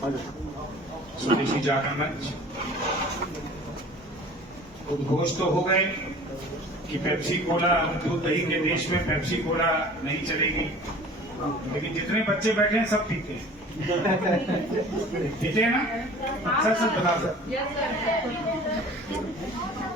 स्वदेशी जागरण मंच उद्घोष तो हो गए कि पेप्सी कोला दूध दही के देश में पेप्सी कोला नहीं चलेगी, लेकिन जितने बच्चे बैठे हैं सब पीते हैं। पीते हैं ना? सच सच बता सकते,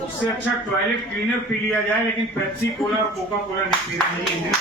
उससे अच्छा टॉयलेट क्लीनर पी लिया जाए, लेकिन पेप्सी कोला और कोका कोला नहीं पीना चाहिए।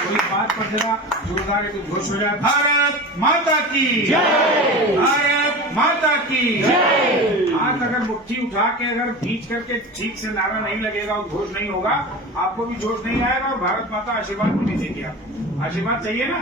तो इस बात पर जरा जोरदार एक उद्घोष हो जाए। भारत माता की जय, भारत माता की जय। हाथ अगर मुट्ठी उठा के अगर खींच करके ठीक से नारा नहीं लगेगा, उद्घोष नहीं होगा, आपको भी जोश नहीं आएगा और भारत माता आशीर्वाद भी नहीं देगी। आपको आशीर्वाद चाहिए ना?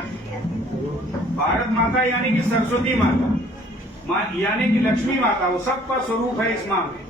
भारत माता यानी कि सरस्वती माता, यानी कि लक्ष्मी माता, वो सबका स्वरूप है इस माँ में।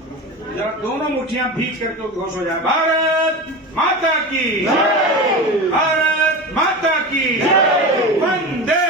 जरा दोनों मुठ्ठियां भींच करके उद्घोष हो जाए। भारत माता की जय, भारत माता की जय, वंदे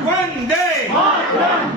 वंदे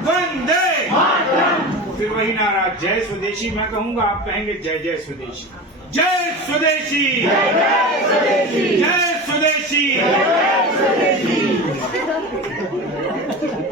वंदे। फिर वही नारा जय स्वदेशी मैं कहूंगा, आप कहेंगे जय जय स्वदेशी, जय स्वदेशी, जय स्वदेशी, जय स्वदेशी।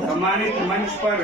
सम्मानित मंच पर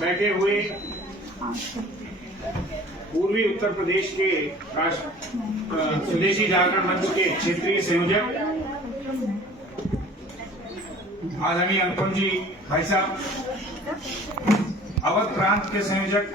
बैठे हुए पूर्वी उत्तर प्रदेश के स्वदेशी जागरण मंच के क्षेत्रीय संयोजक आदरणीय अनुपम जी भाई साहब, अवध प्रांत के संयोजक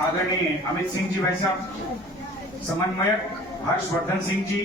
आदरणीय अमित सिंह जी भाई साहब, समन्वयक हर्षवर्धन सिंह जी,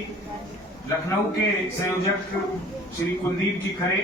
लखनऊ के संयोजक श्री कुलदीप जी खरे,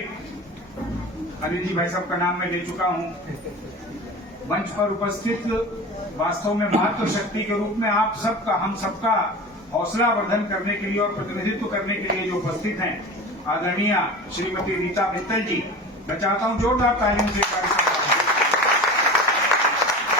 अनिल जी भाई साहब का नाम मैं ले चुका हूं। मंच पर उपस्थित वास्तव में महत्व शक्ति के रूप में आप सबका, हम सबका हौसला वर्धन करने के लिए और प्रतिनिधित्व करने के लिए जो उपस्थित हैं, आदरणीय श्रीमती रीता मित्तल जी, मैं चाहता हूं जोरदार तालियों से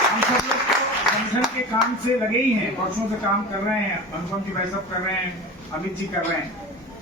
हम सब लोग तो संगठन के काम से लगे ही हैं, वर्षों से काम कर रहे हैं, अनुपम जी भाई साहब कर रहे हैं, अमित जी कर रहे हैं,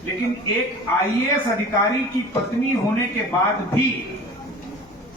लेकिन एक आईएएस अधिकारी की पत्नी होने के बाद भी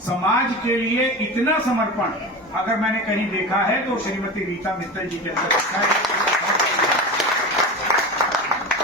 समाज के लिए इतना समर्पण अगर मैंने कहीं देखा है तो श्रीमती रीता मित्तल जी के अंदर देखा है।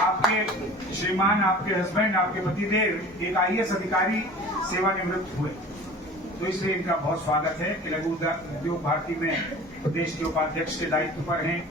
आपके श्रीमान, आपके हस्बैंड, आपके पतिदेव एक आईएएस अधिकारी सेवानिवृत्त हुए, तो इसलिए इनका बहुत स्वागत है कि लघु उद्योग भारती में प्रदेश के उपाध्यक्ष के दायित्व पर हैं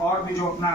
और भी जो अपना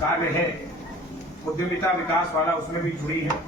कार्य है उद्यमिता विकास वाला उसमें भी जुड़ी है।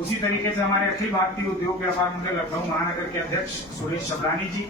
उसी तरीके से हमारे अखिल भारतीय उद्योग व्यापार मंडल लखनऊ महानगर के अध्यक्ष सुरेश शबरानी जी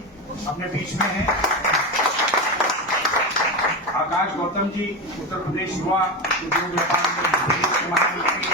अपने बीच में हैं। आकाश गौतम जी उत्तर प्रदेश युवा उद्योग व्यापार मंडल के महामंत्री,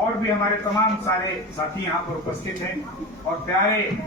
और भी हमारे तमाम सारे साथी यहाँ पर उपस्थित हैं, और प्यारे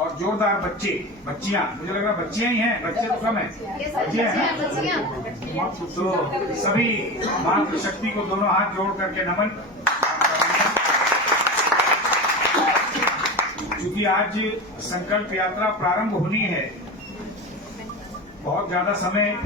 और जोरदार बच्चे, बच्चियां, मुझे लग रहा बच्चियां ही हैं, बच्चे तो कम है, बच्चियां हैं। तो सभी मातृशक्ति को दोनों हाथ जोड़ करके नमन। क्योंकि आज संकल्प यात्रा प्रारंभ होनी है, बहुत ज्यादा समय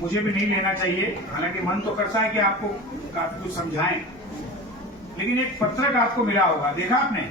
मुझे भी नहीं लेना चाहिए, हालांकि मन तो करता है कि आपको काफी कुछ समझाएं, लेकिन एक पत्रक आपको मिला होगा, देखा आपने?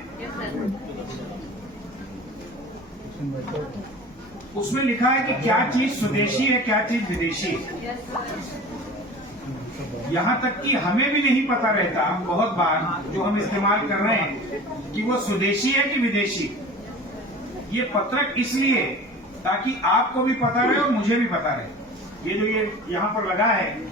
उसमें लिखा है कि क्या चीज स्वदेशी है, क्या चीज विदेशी है। यहाँ तक कि हमें भी नहीं पता रहता बहुत बार जो हम इस्तेमाल कर रहे हैं कि वो स्वदेशी है कि विदेशी। ये पत्रक इसलिए ताकि आपको भी पता रहे और मुझे भी पता रहे। ये जो ये यहाँ पर लगा है,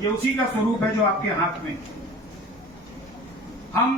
ये उसी का स्वरूप है जो आपके हाथ में। हम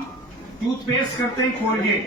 टूथपेस्ट करते हैं कोलगेट,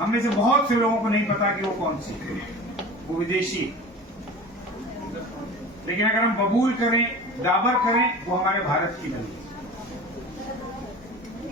हम में से बहुत से लोगों को नहीं पता कि वो कौन सी, वो विदेशी। लेकिन अगर हम बबूल करें, डाबर करें, वो हमारे भारत की बनी।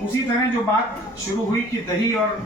उसी तरह जो बात शुरू हुई कि दही और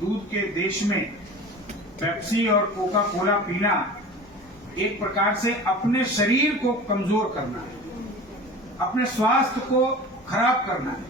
दूध के देश में पेप्सी और कोका कोला पीना एक प्रकार से अपने शरीर को कमजोर करना है, अपने स्वास्थ्य को खराब करना है।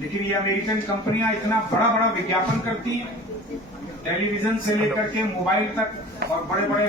लेकिन ये अमेरिकन कंपनियां इतना बड़ा बड़ा विज्ञापन करती हैं, टेलीविजन से लेकर के मोबाइल तक, और बड़े बड़े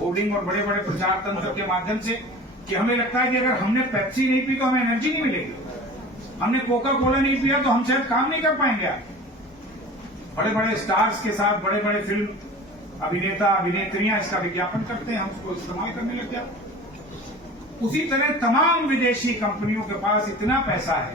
होर्डिंग और बड़े बड़े प्रचार तंत्र के माध्यम से, कि हमें लगता है कि अगर हमने पेप्सी नहीं पी तो हमें एनर्जी नहीं मिलेगी, हमने कोका कोला नहीं पिया तो हम शायद काम नहीं कर पाएंगे। बड़े बड़े स्टार्स के साथ बड़े बड़े फिल्म अभिनेता अभिनेत्रियां इसका विज्ञापन करते हैं, हम उसको इस्तेमाल करने लग जाते। उसी तरह तमाम विदेशी कंपनियों के पास इतना पैसा है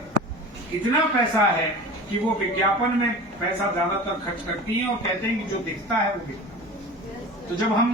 इतना पैसा है कि वो विज्ञापन में पैसा ज्यादातर खर्च करती हैं और कहते हैं कि जो दिखता है वो बिकता है। तो जब हम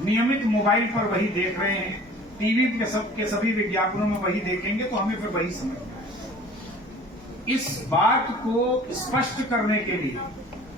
नियमित मोबाइल पर वही देख रहे हैं, टीवी के सभी विज्ञापनों में वही देखेंगे, तो हमें फिर वही समझ में आएगा। इस बात को स्पष्ट करने के लिए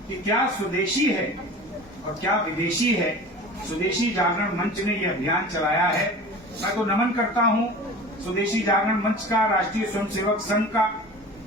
कि क्या स्वदेशी है और क्या विदेशी है, स्वदेशी जागरण मंच ने यह अभियान चलाया है। मैं तो नमन करता हूं स्वदेशी जागरण मंच का, राष्ट्रीय स्वयंसेवक संघ का,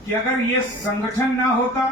कि अगर ये संगठन ना होता,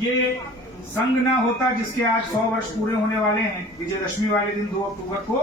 ये संघ ना होता जिसके आज 100 वर्ष पूरे होने वाले हैं, विजयदशमी वाले दिन 2 अक्टूबर को,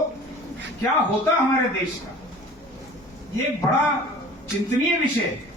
क्या होता हमारे देश का। ये बड़ा चिंतनीय विषय है।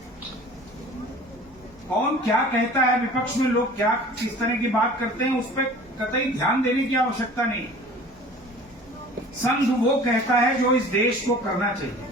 कौन क्या कहता है, विपक्ष में लोग क्या किस तरह की बात करते हैं, उस पर कतई ध्यान देने की आवश्यकता नहीं। संघ वो कहता है जो इस देश को करना चाहिए।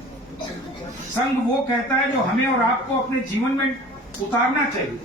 संघ वो कहता है जो हमें और आपको अपने जीवन में उतारना चाहिए।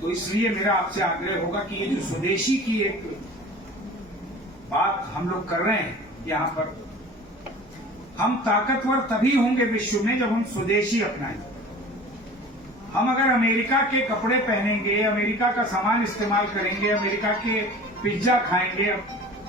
तो इसलिए मेरा आपसे आग्रह होगा कि ये जो स्वदेशी की एक बात हम लोग कर रहे हैं यहां पर, हम ताकतवर तभी होंगे विश्व में जब हम स्वदेशी अपनाएंगे। हम अगर अमेरिका के कपड़े पहनेंगे, अमेरिका का सामान इस्तेमाल करेंगे, अमेरिका के पिज्जा खाएंगे,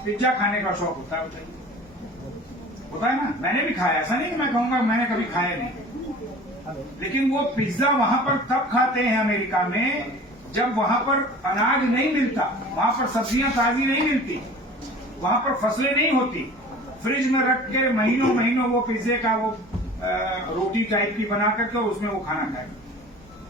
पिज्जा खाने का शौक होता है, होता है ना, मैंने भी खाया, ऐसा नहीं कि मैं कहूंगा मैंने कभी खाया नहीं, लेकिन वो पिज्जा वहां पर तब खाते हैं अमेरिका में जब वहां पर अनाज नहीं मिलता, वहां पर सब्जियां ताजी नहीं मिलती, वहां पर फसलें नहीं होती। फ्रिज में रख के महीनों महीनों वो पिज्जे का वो रोटी टाइप की बना करके उसमें वो खाना खाएगा,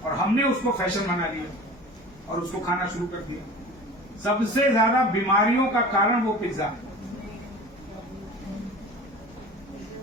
और हमने उसको फैशन बना लिया और उसको खाना शुरू कर दिया। सबसे ज्यादा बीमारियों का कारण वो पिज्जा है।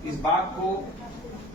इस बात को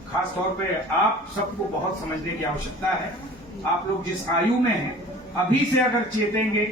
खास तौर पे आप सबको बहुत समझने की आवश्यकता है। आप लोग जिस आयु में हैं, अभी से अगर चेतेंगे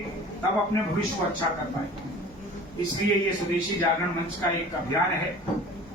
तब अपने भविष्य को अच्छा कर पाएंगे। इसलिए ये स्वदेशी जागरण मंच का एक अभियान है।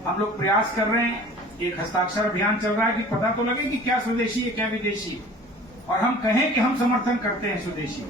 हम लोग प्रयास कर रहे हैं, एक हस्ताक्षर अभियान चल रहा है कि पता तो लगे कि क्या स्वदेशी है क्या विदेशी है, और हम कहें कि हम समर्थन करते हैं स्वदेशी।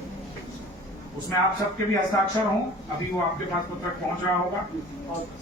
उसमें आप सबके भी हस्ताक्षर हों। अभी वो आपके पास पत्र पहुंच रहा होगा,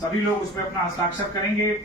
सभी लोग उस पर अपना हस्ताक्षर करेंगे।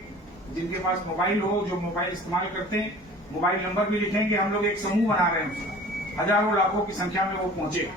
जिनके पास मोबाइल हो, जो मोबाइल इस्तेमाल करते हैं, मोबाइल नंबर भी लिखेंगे। हम लोग एक समूह बना रहे हैं उसका, हजारों लाखों की संख्या में वो पहुंचे,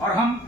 और हम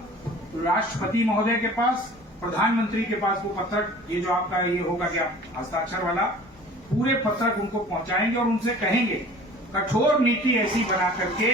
राष्ट्रपति महोदय के पास, प्रधानमंत्री के पास वो पत्रक, ये जो आपका ये होगा कि आप हस्ताक्षर वाला पूरे पत्रक उनको पहुंचाएंगे और उनसे कहेंगे कठोर नीति ऐसी बना करके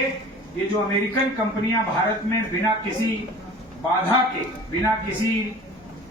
ये जो अमेरिकन कंपनियां भारत में बिना किसी बाधा के, बिना किसी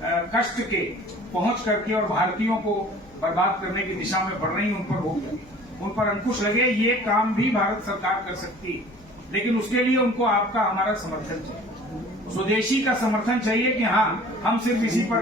कष्ट के पहुंच करके और भारतीयों को बर्बाद करने की दिशा में बढ़ रही, उन पर रोक लगे, उन पर अंकुश लगे। ये काम भी भारत सरकार कर सकती है, लेकिन उसके लिए उनको आपका हमारा समर्थन चाहिए, स्वदेशी का समर्थन चाहिए कि हाँ हम सिर्फ इसी पर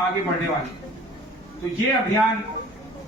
आगे बढ़ने वाले। तो ये अभियान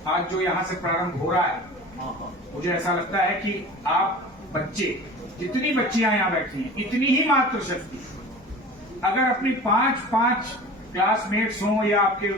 आज जो यहाँ से प्रारंभ हो रहा है, मुझे ऐसा लगता है कि आप बच्चे, जितनी बच्चियां यहाँ बैठी हैं, इतनी ही मात्र शक्ति अगर अपनी 5 क्लासमेट्स हों या आपके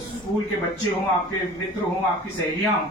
स्कूल के बच्चे हों, आपके मित्र हों, आपकी सहेलियां हों,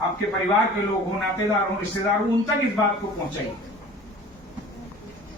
आपके परिवार के लोग हों, नातेदार हों, रिश्तेदार हों, उन तक इस बात को पहुंचाइए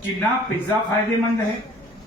कि ना पिज्जा फायदेमंद है,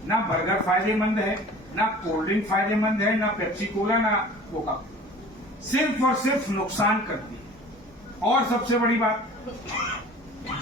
ना बर्गर फायदेमंद है, ना कोल्ड ड्रिंक फायदेमंद है, ना पेप्सी कोला, ना कोका, सिर्फ और सिर्फ नुकसान करती है। और सबसे बड़ी बात,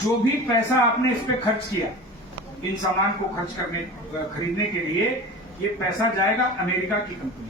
जो भी पैसा आपने इस पे खर्च किया, इन सामान को खरीदने के लिए, ये पैसा जाएगा अमेरिका की कंपनी,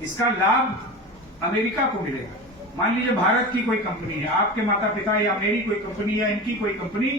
इसका लाभ अमेरिका को मिलेगा। मान लीजिए भारत की कोई कंपनी है, आपके माता पिता या मेरी कोई कंपनी या इनकी कोई कंपनी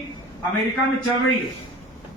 अमेरिका में चल रही है,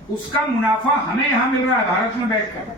उसका मुनाफा हमें यहां मिल रहा है भारत में बैठकर।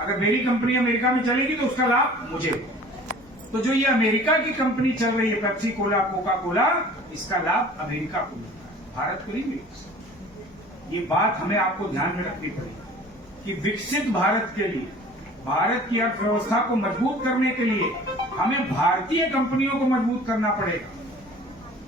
अगर मेरी कंपनी अमेरिका में चलेगी तो उसका लाभ मुझे होगा। तो जो ये अमेरिका की कंपनी चल रही है, पेप्सी कोला, कोका कोला, इसका लाभ अमेरिका को मिल रहा है, भारत को नहीं मिलेगा। ये बात हमें आपको ध्यान में रखनी पड़ेगी कि विकसित भारत के लिए, भारत की अर्थव्यवस्था को मजबूत करने के लिए हमें भारतीय कंपनियों को मजबूत करना पड़ेगा।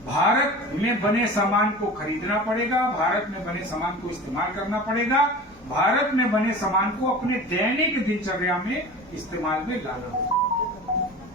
भारत में बने सामान को खरीदना पड़ेगा, भारत में बने सामान को इस्तेमाल करना पड़ेगा, भारत में बने सामान को अपने दैनिक दिनचर्या में इस्तेमाल में लाना होगा।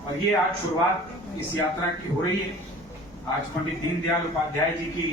और ये आज शुरुआत इस यात्रा की हो रही है। आज पंडित दीनदयाल उपाध्याय जी की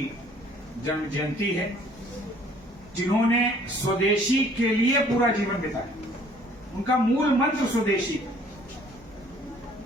जन्म जयंती है, जिन्होंने स्वदेशी के लिए पूरा जीवन बिताया। उनका मूल मंत्र स्वदेशी।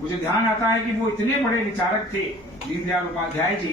मुझे ध्यान आता है कि वो इतने बड़े विचारक थे दीनदयाल उपाध्याय जी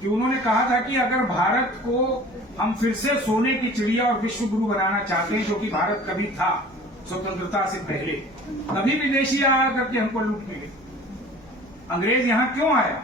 कि उन्होंने कहा था कि अगर भारत को हम फिर से सोने की चिड़िया और विश्व गुरु बनाना चाहते हैं, जो कि भारत कभी था स्वतंत्रता से पहले, तभी विदेशी आया करके हमको लूटने लगे। अंग्रेज यहां क्यों आया,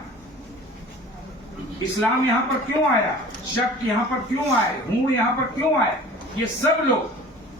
इस्लाम यहां पर क्यों आया, शक यहां पर क्यों आए, हूण यहां पर क्यों आए? ये सब लोग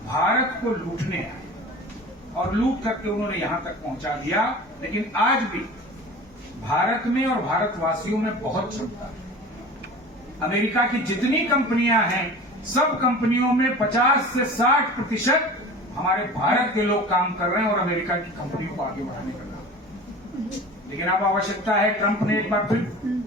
भारत को लूटने आए और लूट करके उन्होंने यहां तक पहुंचा दिया। लेकिन आज भी भारत में और भारतवासियों में बहुत क्षमता है। अमेरिका की जितनी कंपनियां हैं, सब कंपनियों में 50 से 60% हमारे भारत के लोग काम कर रहे हैं और अमेरिका की कंपनियों को आगे बढ़ाने का काम। लेकिन अब आवश्यकता है, ट्रंप ने एक बार फिर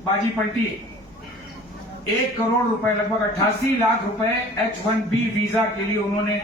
बाजी पलटी है। 1 करोड़ रुपए, लगभग 88 लाख रुपए H-1B वीजा के लिए उन्होंने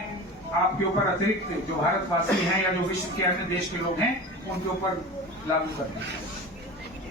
आपके ऊपर अतिरिक्त, जो भारतवासी हैं या जो विश्व के अन्य देश के लोग हैं, उनके ऊपर लागू कर दिया।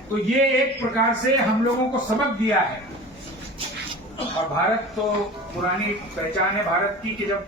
तो ये एक प्रकार से हम लोगों को सबक दिया है। और भारत तो पुरानी पहचान है भारत की कि जब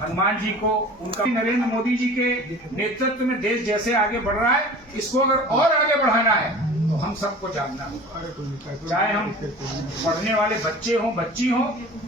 हनुमान जी को उनका, नरेंद्र मोदी जी के नेतृत्व में देश जैसे आगे बढ़ रहा है, इसको अगर और आगे बढ़ाना है तो हम सबको जानना होगा। चाहे हम पढ़ने वाले बच्चे हों, बच्ची हों,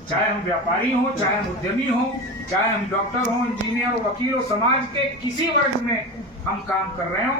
चाहे हम व्यापारी हों, चाहे हम उद्यमी हों, चाहे हम डॉक्टर हों, इंजीनियर हो, वकील हो, समाज के किसी वर्ग में हम काम कर रहे हों,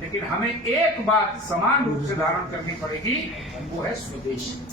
लेकिन हमें एक बात समान रूप से धारण करनी पड़ेगी, वो है स्वदेशी।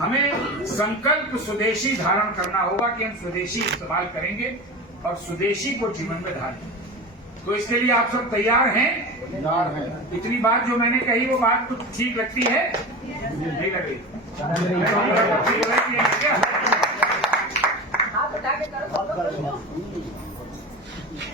हमें संकल्प स्वदेशी धारण करना होगा कि हम स्वदेशी इस्तेमाल करेंगे और स्वदेशी को जीवन में ढालेंगे। तो इसके लिए आप सब तैयार हैं? तैयार हैं। इतनी बात जो मैंने कही वो बात तो ठीक लगती है? नहीं लग रही?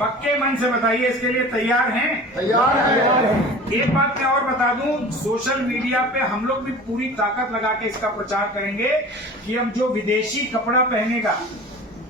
पक्के मन से बताइए, इसके लिए तैयार हैं? तैयार हैं। एक बात मैं और बता दूं, सोशल मीडिया पे हम लोग भी पूरी ताकत लगा के इसका प्रचार करेंगे कि हम जो विदेशी कपड़ा पहनेगा,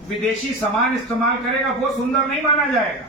विदेशी सामान इस्तेमाल करेगा, वो सुंदर नहीं माना जाएगा।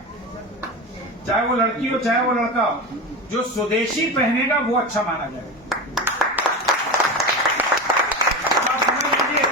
चाहे वो लड़की हो चाहे वो लड़का हो, जो स्वदेशी पहनेगा वो अच्छा माना जाएगा। आप समझ लीजिए,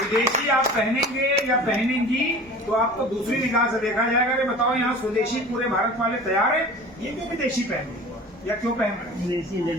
विदेशी आप पहनेंगे या पहनेंगी तो आपको दूसरी निगाह से देखा जाएगा कि बताओ यहाँ स्वदेशी पूरे भारत वाले तैयार है, ये क्यों विदेशी पहने या क्यों पहन रहे?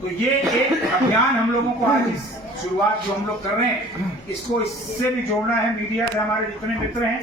तो ये एक अभियान हम लोगों को आज इस शुरुआत जो हम लोग कर रहे हैं, इसको इससे भी जोड़ना है। मीडिया से हमारे जितने मित्र हैं,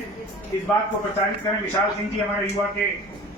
इस बात को प्रचारित करें। विशाल सिंह जी हमारे युवा के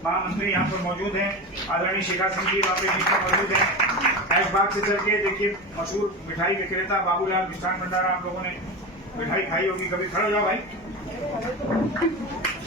महामंत्री यहाँ पर मौजूद हैं, आदरणीय शिखा सिंह जी वहाँ पे बीच में मौजूद हैं। ऐशबाग से चल के देखिए, मशहूर मिठाई विक्रेता बाबूलाल मिष्ठान भंडारा, आप लोगों ने मिठाई खाई होगी कभी। खड़ा हो जाओ भाई,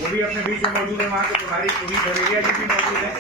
वो भी अपने बीच में मौजूद है। वहाँ के तुम्हारी पूरी बरेलिया जी भी मौजूद है।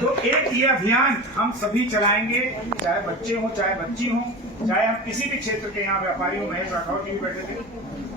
तो एक ये अभियान हम सभी चलाएंगे, चाहे बच्चे हों चाहे बच्ची हों, चाहे हम किसी भी क्षेत्र के यहाँ व्यापारी हों। महेश राठौर जी भी बैठे थे।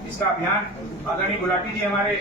इसका अभियान आदरणीय गुलाटी जी हमारे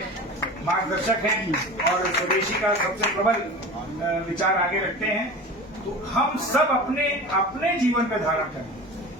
मार्गदर्शक हैं और स्वदेशी का सबसे प्रबल विचार आगे रखते हैं। तो हम सब अपने अपने जीवन पे धारण करें।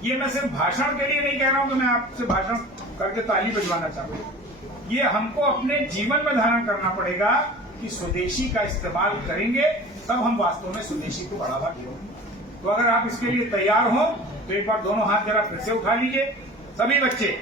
ये मैं सिर्फ भाषण के लिए नहीं कह रहा हूँ कि मैं आपसे भाषण करके ताली बजवाना चाहता हूँ। ये हमको अपने जीवन में धारण करना पड़ेगा कि स्वदेशी का इस्तेमाल करेंगे, तब हम वास्तव में स्वदेशी को बढ़ावा देंगे। तो अगर आप इसके लिए तैयार हो तो एक बार दोनों हाथ जरा फिर से उठा लीजिए। सभी बच्चे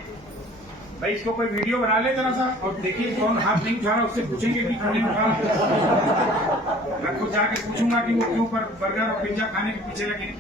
भाई, इसको कोई वीडियो बना ले जरा सा, और देखिए कौन हाथ नहीं उठा रहा उससे पूछेंगे कि क्यों नहीं उठा रहा। मैं खुद जाके पूछूंगा कि वो क्यों बर्गर और पिज्जा खाने के पीछे लगे।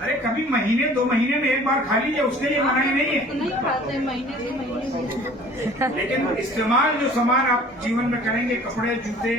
अरे कभी महीने 2 महीने में एक बार खा लीजिए, उसके लिए मनाही नहीं है। नहीं खाते महीने 2 महीने में। लेकिन इस्तेमाल जो सामान आप जीवन में करेंगे, कपड़े जूते,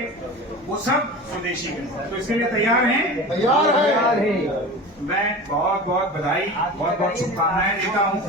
वो सब स्वदेशी है। तो इसके लिए तैयार हैं? तैयार है। मैं बहुत बहुत बधाई, बहुत बहुत शुभकामनाएं देता हूं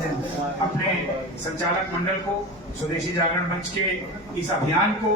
अपने संचालक मंडल को, स्वदेशी जागरण मंच के इस अभियान को।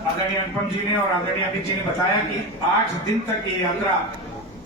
आदरणीय अनुपम जी ने और आदरणीय अमित जी ने बताया कि 8 दिन तक ये यात्रा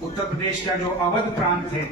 उत्तर प्रदेश का जो अवध प्रांत है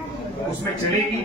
उसमें चलेगी।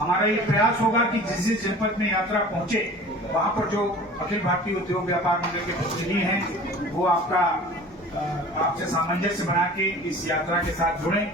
हमारा ये प्रयास होगा कि जिस जिस जनपद में यात्रा पहुंचे, वहां पर जो अखिल भारतीय उद्योग व्यापार मंडल के प्रतिनिधि हैं, वो आपसे सामंजस्य बना के इस यात्रा के साथ जुड़ें।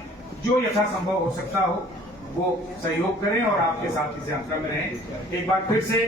जो यथासंभव हो सकता हो वो सहयोग करें और आपके साथ इस यात्रा में रहें। एक बार फिर से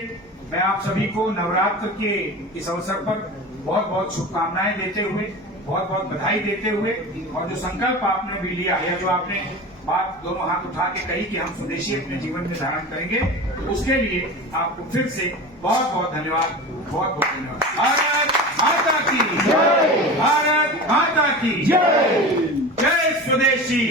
मैं आप सभी को नवरात्र के इस अवसर पर बहुत बहुत शुभकामनाएं देते हुए, बहुत बहुत बधाई देते हुए, और जो संकल्प आपने भी लिया या जो आपने बात दोनों हाथ उठा के कही कि हम स्वदेशी अपने जीवन में धारण करेंगे, उसके लिए आपको फिर से बहुत बहुत धन्यवाद, बहुत बहुत धन्यवाद। भारत माता की जय, भारत माता की जय। जय स्वदेशी।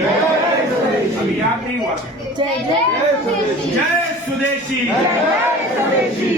अभी याद नहीं हुआ। जय जय स्वदेशी। जय स्वदेशी।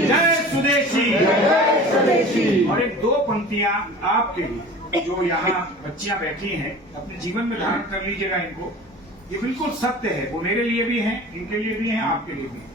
जय स्वदेशी। और एक दो पंक्तियां आपके लिए, जो यहाँ बच्चियां बैठी हैं, अपने जीवन में धारण कर लीजिएगा इनको। ये बिल्कुल सत्य है, वो मेरे लिए भी है, इनके लिए भी है, आपके लिए भी है।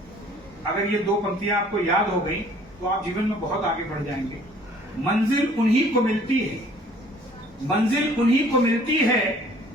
अगर ये दो पंक्तियां आपको याद हो गई तो आप जीवन में बहुत आगे बढ़ जाएंगे। मंजिल उन्हीं को मिलती है, मंजिल उन्हीं को मिलती है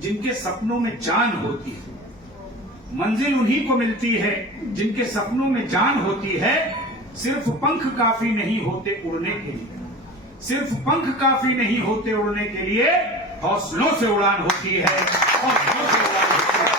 जिनके सपनों में जान होती है। मंजिल उन्हीं को मिलती है जिनके सपनों में जान होती है। सिर्फ पंख काफी नहीं होते उड़ने के लिए, सिर्फ पंख काफी नहीं होते उड़ने के लिए, हौसलों से उड़ान होती है। हौसलों से उड़ान होती है।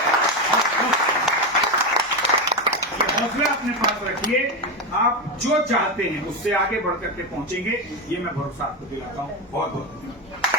ये हौसला अपने पास रखिए, आप जो चाहते हैं उससे आगे बढ़ करके पहुंचेंगे, ये मैं भरोसा आपको दिलाता हूं। बहुत बहुत धन्यवाद।